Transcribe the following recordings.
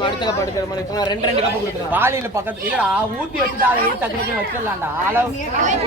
அவங்க அடுத்த கப் எடுக்கிற மாதிரி இப்போ 2 கப் கொடுத்துருங்க. வாளியில பக்கத்துல இல்ல ஊத்தி வச்சுட்டு அதை எடுத்து தக்கி வச்சிடலாம்டா. அளவு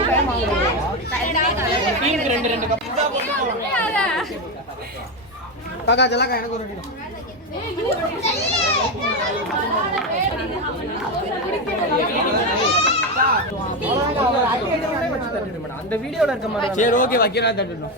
டைம் ஆகுது. டீமுக்கு 2 கப் காக்கா ஜலகா எனக்கு ஒரு கிலோ. அந்த வீடியோல இருக்க மாதிரி. சரி ஓகே வைக்கிறா தட்டணும்.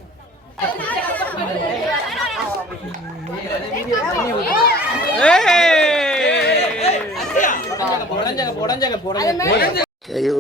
ஐயோ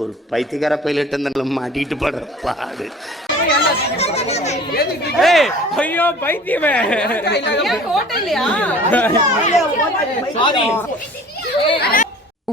ஒரு பைத்தியக்கார பைலட் இருந்தாலும் மாட்டிட்டு படுற பாடு. ஐயோ பைத்தியமே.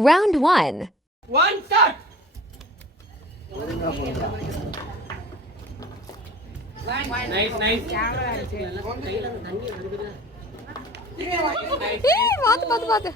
Round 1. One start. Nice. பாத்து.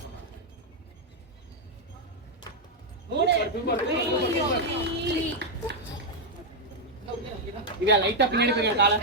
இங்க லைட்டா பின்னாடி போங்க கால.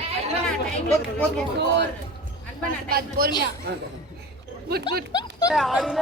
பொறுமையா. குட்.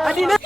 அடினா.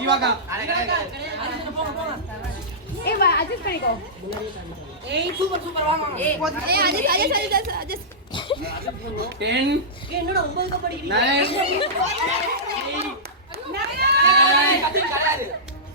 ஜீவாகா. ஏய் வா அட்ஜஸ்ட் பண்ணிக்கோ. ஏய் சூப்பர் வாங்க. ஏய் அட்ஜஸ்ட். 10. என்னடா 9 கப் அடிக்கிறீங்க.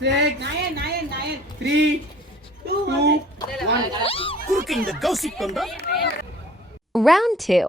9 3 2 1 குறுக்கு இந்த கௌசிக் பண்றா. Round 2.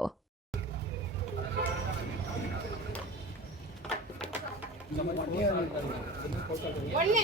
ஒண்ணே.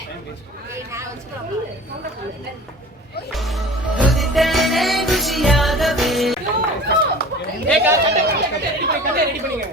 நான் கட்டை ரெடி பண்ணுங்க.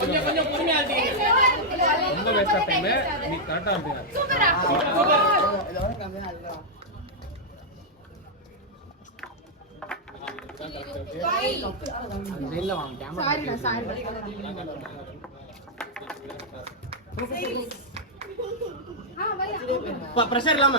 கொஞ்சம் பொறுமையா இருக்கீங்க. ரொம்ப வேஸ்ட் டைம். நீ கரெக்ட்டா இருப்பீங்க. சூப்பரா. பிரஷர் இல்லாம.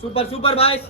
Super boys.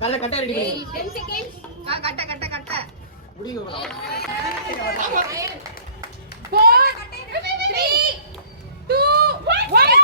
கல்ல கட்ட ரெடி பண்ணி. 10 செகண்ட்ஸ். கட்ட. முடிங்க. 4 3 2 1.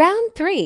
Round 3.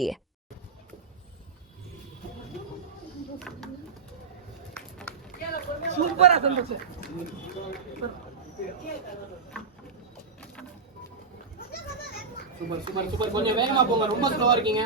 சூப்பரா சந்தோஷ். சூப்பர் கொஞ்சம் வேகமா போங்க. ரொம்ப ஸ்லோவா இருக்கீங்க.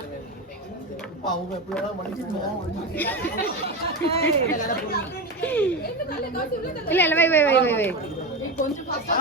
அவங்க எப்படியா மன்னிச்சுங்க. இல்ல வை. கொஞ்சம் ஃபாஸ்டா.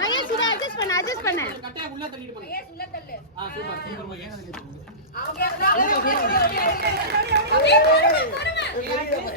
நான் சுதா அட்ஜஸ்ட் பண்ண. கட்டைய உள்ள தள்ளிட்டு போங்க. உள்ள தள்ளு. சூப்பர். கிலோ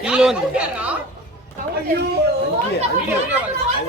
ஐயோ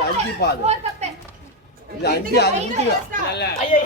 5 பாது. இது 5 அது முடிஞ்சு. ஐயோ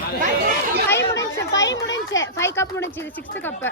5 முடிஞ்சு 5 கப் முடிஞ்சு. இது 6th கப்.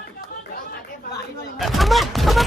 அம்மா 4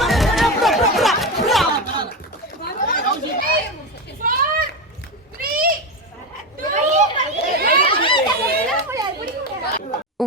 3 2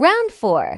Round 4.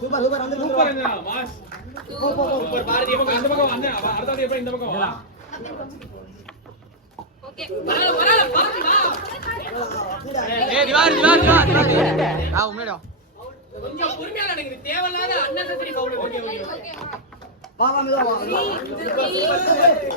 சூப்பர் பாரதி பக்கம் இந்த பக்கம் வந்து அடுத்து எப்படி இந்த பக்கம் வா. ஓகே வரல பாரதி வா. ஏய் திவாரி ஆ உமேடா கொஞ்சம் பொறுமையா நடங்க. தேவையில்லாத அன்னெசரி பவுல். ஓகே வா மெதுவா வா.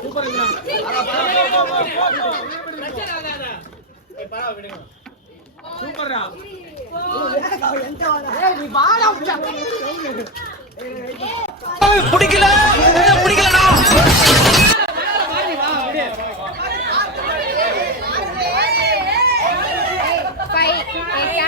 சூப்பர் பிரஷர் ஆகாத. ஏய் பாரா விடுங்க. சூப்பர்ரா. ஏய் நீ வாடா. பிடிக்கலடா.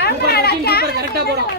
சூப்பர் கரெக்ட்டா போறோம்.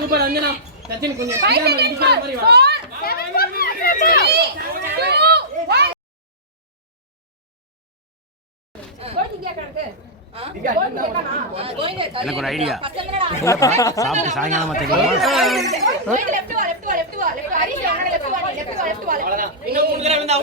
சூப்பர் அஞ்சனா. சச்சின் கொஞ்சம் பிரியாம இடிக்கிற மாதிரி வா. 4 7 2 1 எனக்கு ஒரு ஐடியா சாப்பிட்டு சாயங்காலம்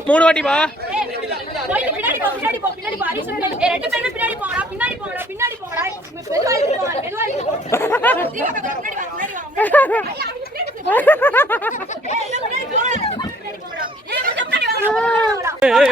மூணு வாட்டி பா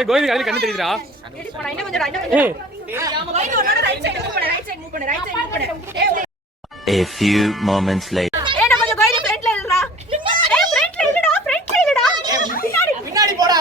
கோவிந்த் அதுல கண்ணு தெரியுதுடா A few moments later. பின்னாடி போடா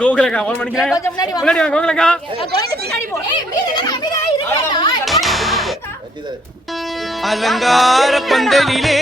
கோகுலக்கா ஃபோன் பண்ணிக்கிறேன் முன்னாடி வாங்க கோகுலக்கா அலங்கார பந்தலிலே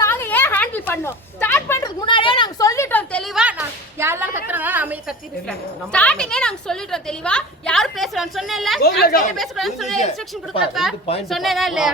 நாங்க ஏன் ஹேண்டில் பண்ணோம் ஸ்டார்ட் பண்றதுக்கு முன்னாடியே நாங்க சொல்லிட்டோம் தெளிவா நான் யாரெல்லாம் கத்துறாங்க நான் அமைதி கத்திட்டேன் ஸ்டார்டிங்கே நாங்க சொல்லிட்டோம் தெளிவா யார் பேசுறான்னு சொன்னேன்ல நான் பேசுறேன்னு சொன்ன இன்ஸ்ட்ரக்ஷன் கொடுத்தப்ப சொன்னேனா இல்லையா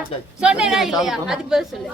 அதுக்கு பதில் சொல்லு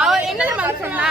அவர் என்ன நம்ம சொன்னா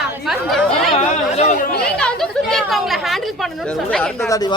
நீங்க வந்து சுத்தி இருக்கவங்கள ஹேண்டில் பண்ணனும்னு சொன்னீங்க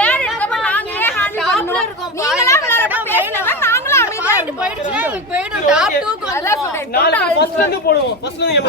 வேற இடத்துல நாங்க ஏன் ஹேண்டில் பண்ணனும் நீங்களா விளையாடணும் வேணும்னா நாங்களா அமைதியா இருந்து போயிடுச்சு போய்டும் டாப் 2 க்கு வந்தா சொன்னேன் நாளைக்கு ஃபர்ஸ்ட்ல இருந்து போடுவோம் ஃபர்ஸ்ட்ல இருந்து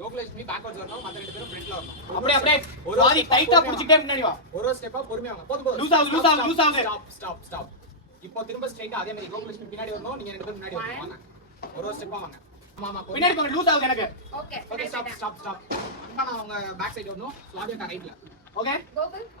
கோகுலட்சுமி பேக்வர்ட்ஸ் வரணும் மத்த ரெண்டு பேரும் ஃப்ரண்ட்ல வரணும் அப்படியே ஒரு வாதி டைட்டா புடிச்சிட்டே முன்னாடி வா ஒரு ஸ்டெப்பா பொறுமையா வாங்க போதும் லூஸ் ஆகுங்க ஸ்டாப் இப்போ திரும்ப ஸ்ட்ரைட்டா அதே மாதிரி கோகுலட்சுமி பின்னாடி வரணும் நீங்க ரெண்டு பேரும் முன்னாடி வாங்க ஒரு ஸ்டெப்பா வாங்க ஆமா பின்னாடி கொஞ்சம் லூஸ் ஆகுங்க எனக்கு ஓகே ஸ்டாப் அங்க நான் உங்க பேக் சைடு வரணும் ஸ்லாடியா ரைட்ல ஓகே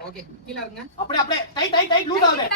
ஓகே கீழ இருங்க அப்படியே டைட் லூஸ் ஆகுங்க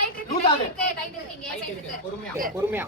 டைட் இருக்கீங்க பொறுமையா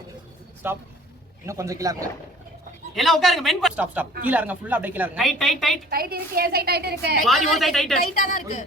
ஸ்டாப் இன்னும் கொஞ்சம் கீழ இருங்க எல்லாம் உட்காருங்க மென் ஸ்டாப் கீழ இருங்க ஃபுல்லா அப்படியே கீழ இருங்க டைட் இருக்கு ஏ சைடு டைட் இருக்கு வாடி ஓ சைடு டைட்டா தான் இருக்கு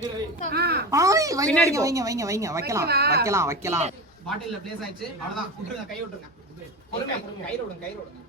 வைக்கலாம் பாட்டில்ல ப்ளேஸ் ஆயிடுச்சு அவ்வளவுதான் விட்டுருங்க கை விட்டுருங்க பொறுமையா கை விடுங்க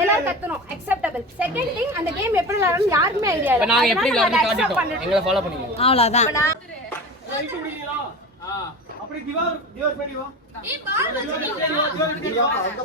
எல்லாரும் கத்தணும் அக்செப்டபிள் செகண்ட் திங் அந்த கேம் எப்படி விளையாடணும் யாருமே ஐடியா இல்ல நாங்க எப்படி விளையாடணும் காட்டிட்டோம் எங்களை ஃபாலோ பண்ணுங்க அவ்வளவுதான் ரைட் பிடிங்களா அப்படி திவார் மேடி வா ஏய் பால்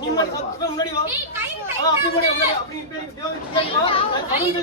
நீ முன்னாடி வா அப்படி முன்னாடி அப்படி திவார்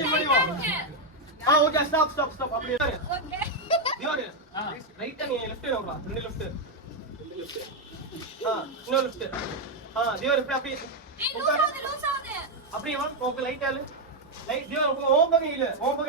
முன்னாடி வா ஓகே ஸ்டாப் அப்படி ஓகே திவார் ரைட் நீ லெஃப்ட் வாங்க ரெண்டு லெஃப்ட் இன்னொரு லெஃப்ட் திவார் அப்படி லூஸ் ஆகுது அப்படி வா ஓகே லைட் திவார் ஓம் பங்க இல்ல ஓங்க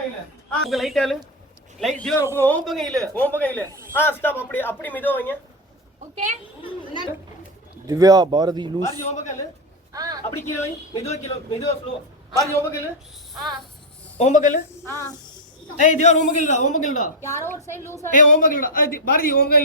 லைட் திவார் ஓம் பங்க இல்ல ஸ்டாப் அப்படி மெதுவா வாங்க ஓகே திவ்யா பாரதி லூஸ் பாரதி ஓம் பங்க அப்படி கீழ வை மெதுவா ஸ்லோ பாரதி ஓம் பங்க ஏய் திவார் ஓம் பங்கடா யாரோ ஒரு சைடு லூஸ் ஏய் ஓம் பங்கடா பாரதி ஓம் பங்க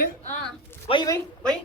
வை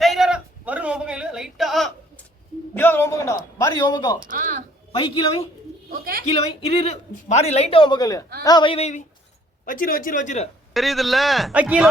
ஏய் யாரா வரும் ஓம் பங்க லைட்டா திவார் ஓம் பங்கடா பாரதி ஓம் பங்க வை கீழ வை ஓகே கீழ வை இரு பாரதி லைட்டா ஓம் பங்க வை வச்சிரு தெரியுதுல்ல கீழ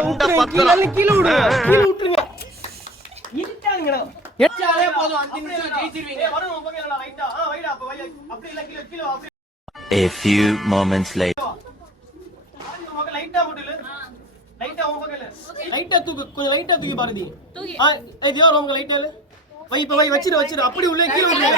விட்டுருங்க இருட்டாங்கடா எச்சாலே போதும் 5 நிமிஷம் ஜெயிச்சிருவீங்க வரும் ஓம் பங்க லைட்டா வைடா அப்ப வை அப்படி இல்ல கீழ அப்படி A few moments later. லைட்டா போடுல லைட்டா ஓம் பங்கல லைட்டா தூக்கு கொஞ்சம் லைட்டா தூக்கி பாரதி ஏய் திவார் ஓம் லைட்டா வை இப்ப வை வச்சிரு அப்படி உள்ள கீழ விட்டுரு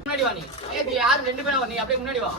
முன்னாடி வா நீ ஏய் யார் ரெண்டு பேரும் வா நீ அப்படியே முன்னாடி வா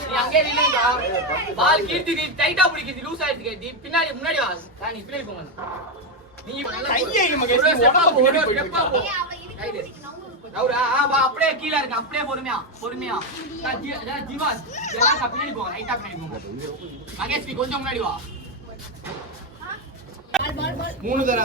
நீ அங்கே நில்லுடா பால் கீர்த்தி நீ டைட்டா பிடிக்குது லூஸ் ஆயிடுச்சு நீ முன்னாடி வா நீ பின்னாடி போங்க நீ கையே மகேஷ் ஒரு ஸ்டெப்பா போ அவரா வா அப்படியே கீழ இருங்க அப்படியே பொறுமையா ஜீவா எல்லாம் பின்னாடி போங்க ரைட்டா பின்னாடி போங்க மகேஷ் நீ கொஞ்சம் முன்னாடி வா மூணு தர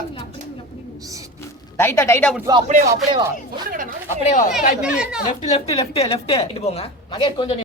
டைட்டா பிடிச்சு அப்படியே வா லெஃப்ட் போங்க மகேஷ் கொஞ்சம்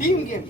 டீம் கேம்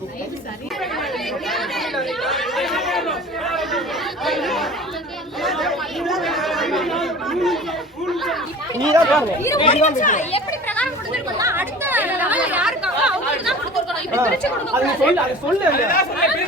எப்படி பிரகாரம் கொடுத்திருக்கோம்னா அடுத்த லெவல்ல யார் இருக்காங்களோ அவங்களுக்கு தான் கொடுத்திருக்கோம் இப்படி பிரிச்சு கொடுக்க அது கூடாது. சொல்லு, அது சொல்லு.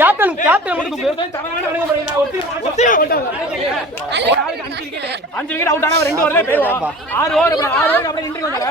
கேப்டன் மட்டும் கூப்பிடு. ஒரு ஆளுக்கு 5 விக்கெட் அவுட் ஆனா 2 ஓவர்ல போயிடுவோம். 6 ஓவர் அப்படியே இன்ட்ரி வந்தால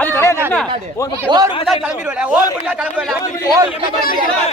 அது கிடையாது. என்ன ஓவர் முடிஞ்சா கிளம்பிடுவேல. ஓவர் முடிஞ்சா கிளம்புவேல. ஓவர்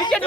விக்கெட்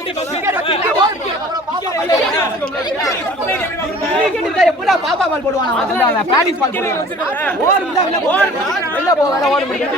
எப்படா பாப்பா பால் போடுவானா? அவன் பிராக்டீஸ் பால் போடுவான். ஓவர் முடிஞ்சா வெளில போ வேற ஓவர் முடிஞ்சா.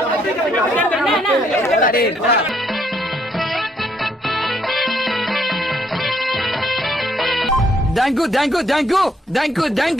Thank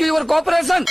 you your cooperation.